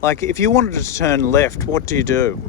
Like if you wanted to turn left, what do you do?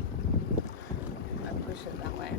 I push it that way.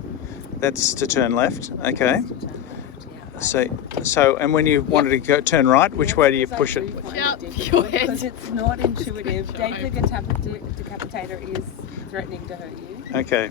That's to turn left. Okay. To turn left, yeah. So, and when you wanted to go turn right, which way do you push it? Because it's not intuitive. Dave the Decapitator is threatening to hurt you. Okay.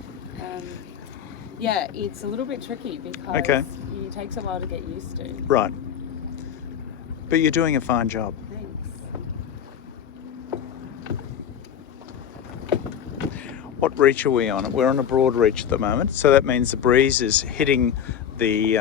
Yeah, it's a little bit tricky because it takes a while to get used to. Right. But you're doing a fine job. Thanks. What reach are we on? We're on a broad reach at the moment, so that means the breeze is hitting the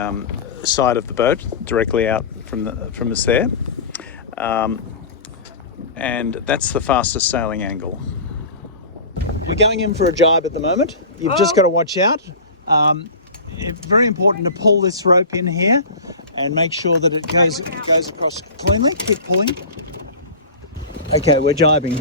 side of the boat directly out from us there, and that's the fastest sailing angle. We're going in for a jibe at the moment. You've just got to watch out. It's very important to pull this rope in here and make sure that it goes across cleanly. Keep pulling. Okay, we're jibing.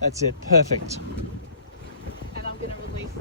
That's it, perfect. And I'm going to release the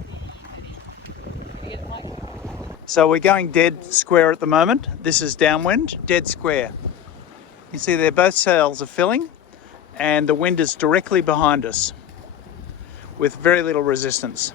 mic. So we're going dead square at the moment. This is downwind, dead square. You can see there both sails are filling and the wind is directly behind us with very little resistance.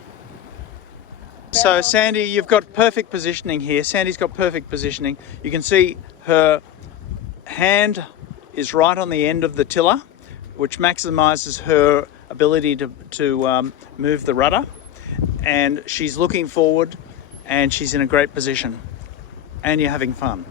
So Sandy, you've got perfect positioning here. Sandy's got perfect positioning. You can see her hand is right on the end of the tiller, which maximizes her ability to move the rudder, and she's looking forward and she's in a great position and you're having fun.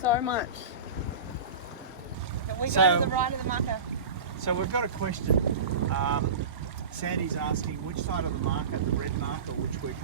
So much. Can we go to the right of the marker? So we've got a question. Sandy's asking which side of the marker, the red marker, which we're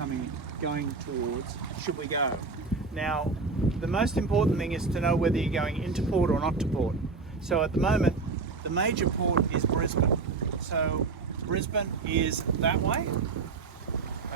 going towards, should we go? Now, the most important thing is to know whether you're going into port or not to port. So at the moment, the major port is Brisbane. So Brisbane is that way.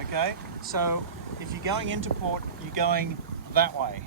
Okay, so if you're going into port, you're going that way.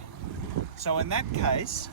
So in that case,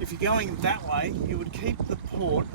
if you're going that way, you would keep the port,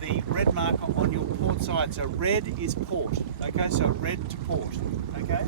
the red marker on your port side. So red is port, okay? So red to port, okay?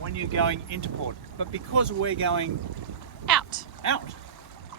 When you're going into port. But because we're going out,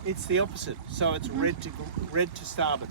it's the opposite. So it's red to starboard.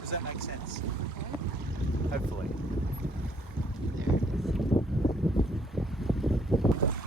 Does that make sense? Hopefully.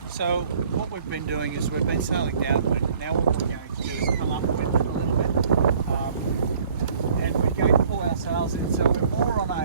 So what we've been doing is we've been sailing downwind. Now what we're going to do is come upwind a little bit, and we're going to pull our sails in. So we're more on a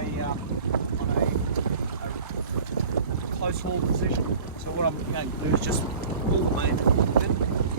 close haul position. So what I'm going to do is just pull the main a little bit.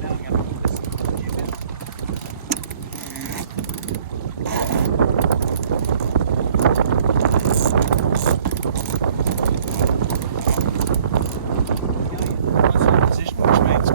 Now I'm going to pull this jib in.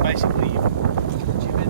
Basically, you pull the jib in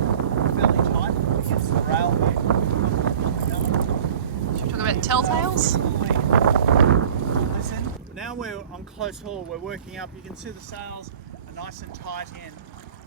fairly tight against the rail here. Should we talk about telltales? Listen, now we're on close haul, we're working up. You can see the sails are nice and tight in,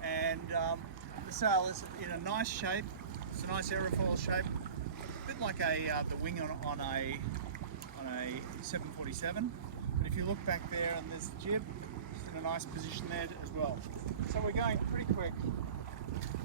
and the sail is in a nice shape. It's a nice aerofoil shape, a bit like the wing on a 747. But if you look back there, and there's the jib. In a nice position there as well. So we're going pretty quick,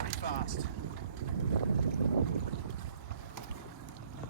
pretty fast.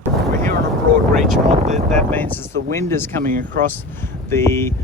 We're here on a broad reach, and what that means is the wind is coming across the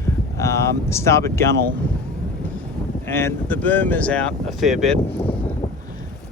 starboard gunnel, and the boom is out a fair bit,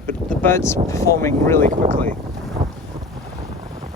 but the boat's performing really quickly,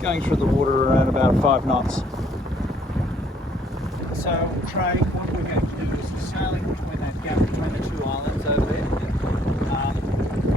going through the water around about 5 knots. So Trey, what we're going to do is sailing between that gap between the two islands over there.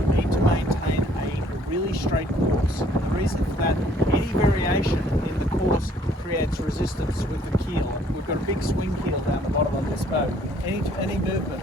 We need to maintain a really straight course. And the reason for that, any variation in the course creates resistance with the keel. We've got a big swing keel down the bottom of this boat. Any movement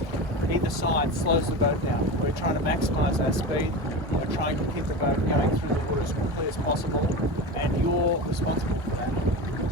either side slows the boat down. We're trying to maximise our speed. We're trying to keep the boat going through the water as quickly as possible, and you're responsible for that.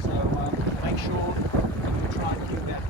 So make sure try and keep that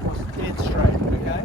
course dead straight, okay?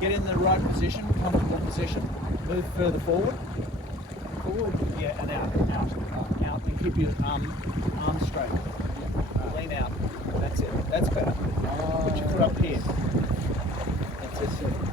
Get in the right position, comfortable position, move further forward, yeah, and out, and keep your arms straight, lean out, that's it, that's better. Put your foot up here,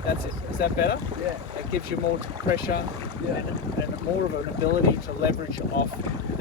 that's it, is that better? Yeah. That gives you more pressure and more of an ability to leverage off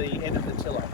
the end of the tiller.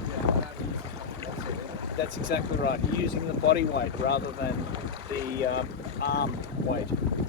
That's exactly right. You're using the body weight rather than the arm weight.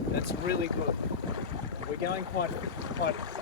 That's really good. We're going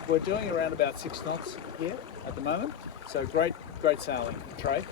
we're doing around about 6 knots here at the moment. So great sailing, Trey.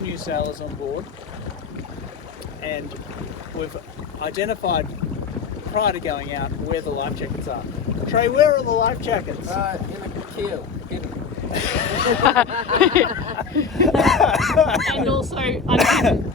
New sailors on board, and we've identified prior to going out where the life jackets are. Trey, where are the life jackets? In the keel. And also unhidden,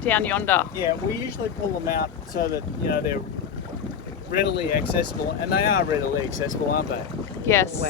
down yonder. Yeah, we usually pull them out so that they're readily accessible, and they are readily accessible, aren't they? Yes.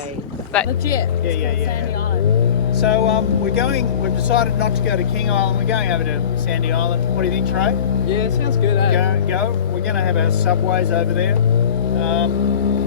But Legit. Yeah. Sandy Island. So we've decided not to go to King Island. We're going over to Sandy Island. What do you think, Trey? Yeah, sounds good, eh? Go. We're going to have our subways over there.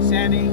Sandy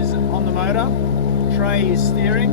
is on the motor. Trey is steering,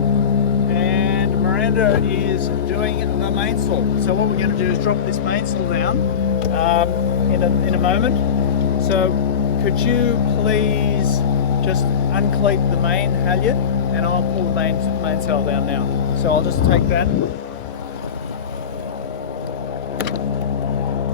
and Miranda is doing the mainsail. So what we're going to do is drop this mainsail down in a moment. So could you please just uncleat the main halyard, and I'll pull the mainsail down now. So I'll just take that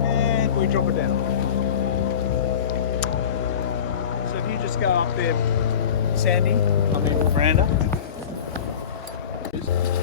and we drop it down. So if you just go up there, Sandy, Miranda.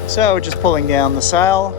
So we're just pulling down the sail.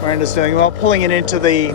Miranda's doing well, pulling it into the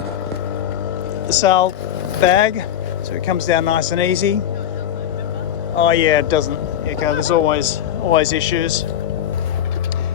sail bag, so it comes down nice and easy. Oh yeah, it doesn't. Okay, there's always issues.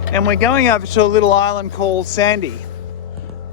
And we're going over to a little island called Sandy,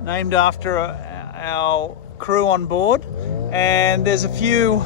named after our crew on board. And there's a few.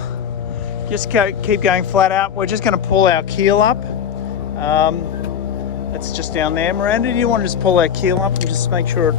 Just keep going flat out. We're just going to pull our keel up. It's just down there. Miranda, do you want to just pull our keel up and just make sure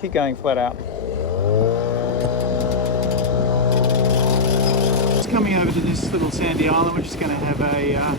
keep going flat out. Just coming over to this little sandy island. We're just going to have a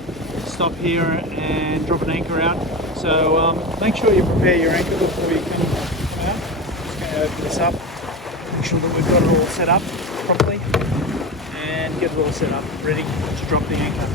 stop here and drop an anchor out. So make sure you prepare your anchor before you come out. Just going to open this up. Make sure that we've got it all set up properly and get it all set up, ready to drop the anchor.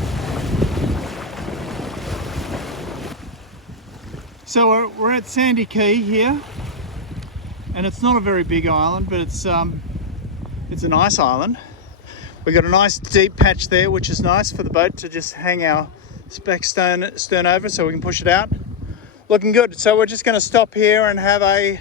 So we're at Sandy Key here, and it's not a very big island, but it's a nice island. We've got a nice deep patch there, which is nice for the boat to just hang our spec stern over so we can push it out. Looking good. So we're just going to stop here and have a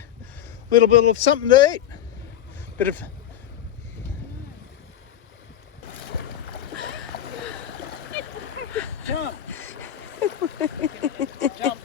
little bit of something to eat. Bit of jump. Jump.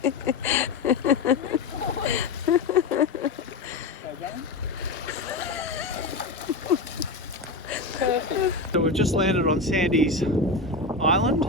So we've just landed on Sandy's Island.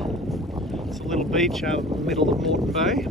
It's a little beach out in the middle of Moreton Bay,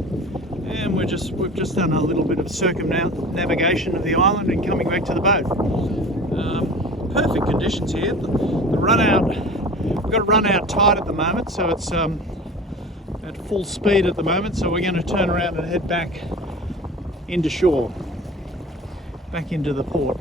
and we've just done a little bit of circumnavigation of the island and coming back to the boat. Perfect conditions here. The run out, we've got a run out tide at the moment, so it's at full speed at the moment. So we're going to turn around and head back into shore, back into the port.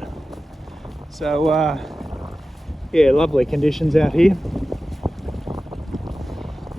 So yeah, lovely conditions out here.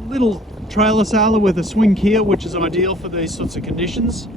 Little trailer sailor with a swing keel, which is ideal for these sorts of conditions.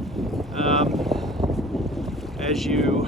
As you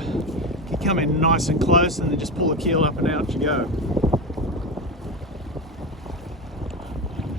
come in nice and close and then just pull the keel up and out you go.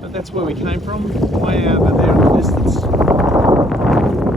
But that's where we came from, way over there in the distance.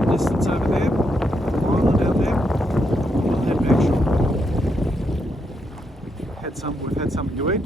Distance over there, island out there. We'll head back shore. We've had something to eat.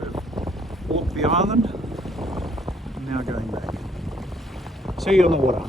We've walked the island and now going back. See you on the water.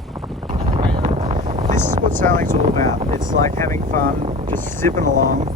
This is what sailing's all about. It's like having fun, just zipping along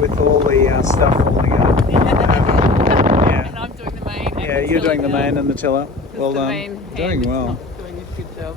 with all the stuff falling out. Yeah. And I'm doing the main. Yeah, you're doing the main and the tiller. Well done. Doing well. Doing a good job.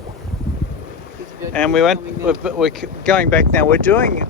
And we're going back now. We're doing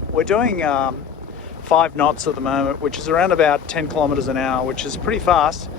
5 knots at the moment, which is around about 10 kilometres an hour, which is pretty fast.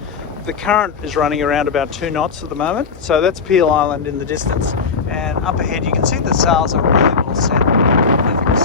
The current is running around about 2 knots at the moment, so that's Peel Island in the distance. And up ahead you can see the sails are really well set. Perfect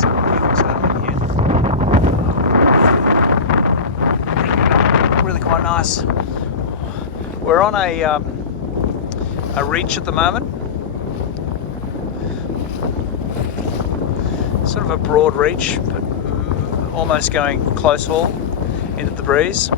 sailing here. Bring it up. nice. We're on a reach at the moment. Sort of a broad reach, but almost going close haul into the breeze.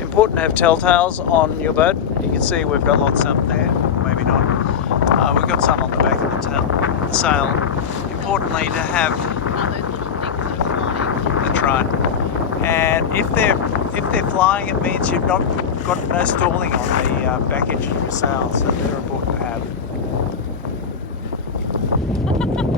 Important to have telltales on your boat. You can see we've got lots up there, maybe not. We've got some on the back of the sail. Importantly to have. That's right. And if they're flying, it means you've not got no stalling on the back edge of your sail, so they're important to have.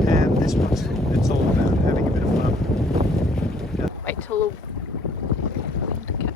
And this one's, it's all about having a bit of fun. Wait till the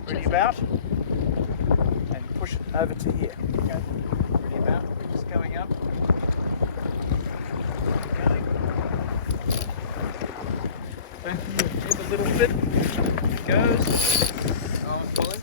Ready about, and push it over to here. Okay. Ready about, just going up. Going. Don't move a little bit. It goes. Oh, I'm pulling.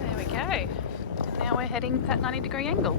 There we go. Now we're heading that 90-degree angle.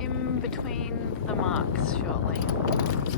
In between the marks, shortly.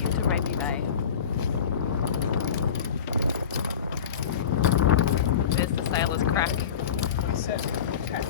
Into Raby Bay. There's the sailor's crack. What he said. Okay.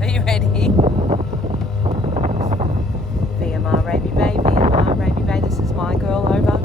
Are you ready? VMR Raby Bay, VMR Raby Bay, this is my girl, over.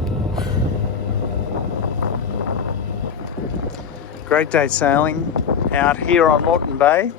Great day sailing out here on Moreton Bay.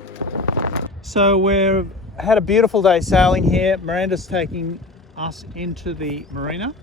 So we've had a beautiful day sailing here. Miranda's taking us into the marina.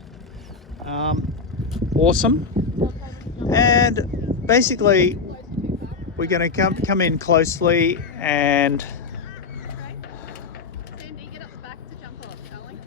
Awesome. And basically we're going to come in closely and Sandy, get up the back to jump off, darling.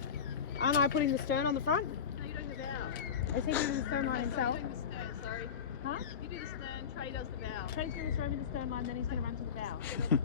Aren't I putting the stern on the front? No, you're doing the bow. Is he doing the stern line himself? You're doing the stern, sorry. Huh? You do the stern, Trey does the bow. Trey's going to throw me the stern line, then he's going to run to the bow.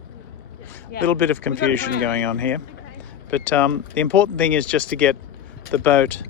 Yeah. little bit of confusion going on here. But the important thing is just to get the boat.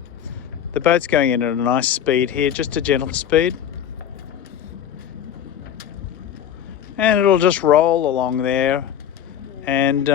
The boat's going in at a nice speed here, just a gentle speed. And it'll just roll along there. And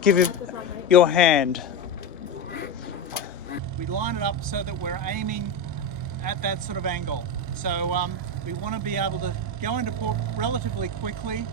give him your hand. We line it up so that we're aiming at that sort of angle. So we want to be able to go into port relatively quickly,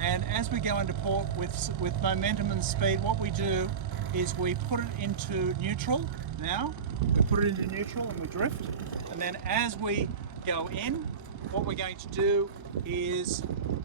and as we go into port with momentum and speed, what we do is we put it into neutral. Now we put it into neutral and we drift, and then as we go in, what we're going to do is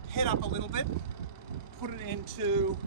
head up a little bit, put it into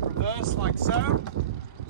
reverse like so.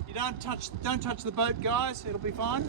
You don't touch the boat, guys, it'll be fine.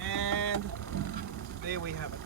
And there we have it.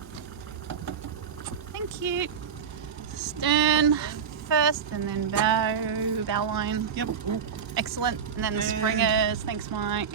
Thank you. Stern first and then bow line. Yep. Excellent. And then the springers. Thanks, Mike.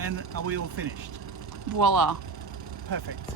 And are we all finished? Voila. Perfect.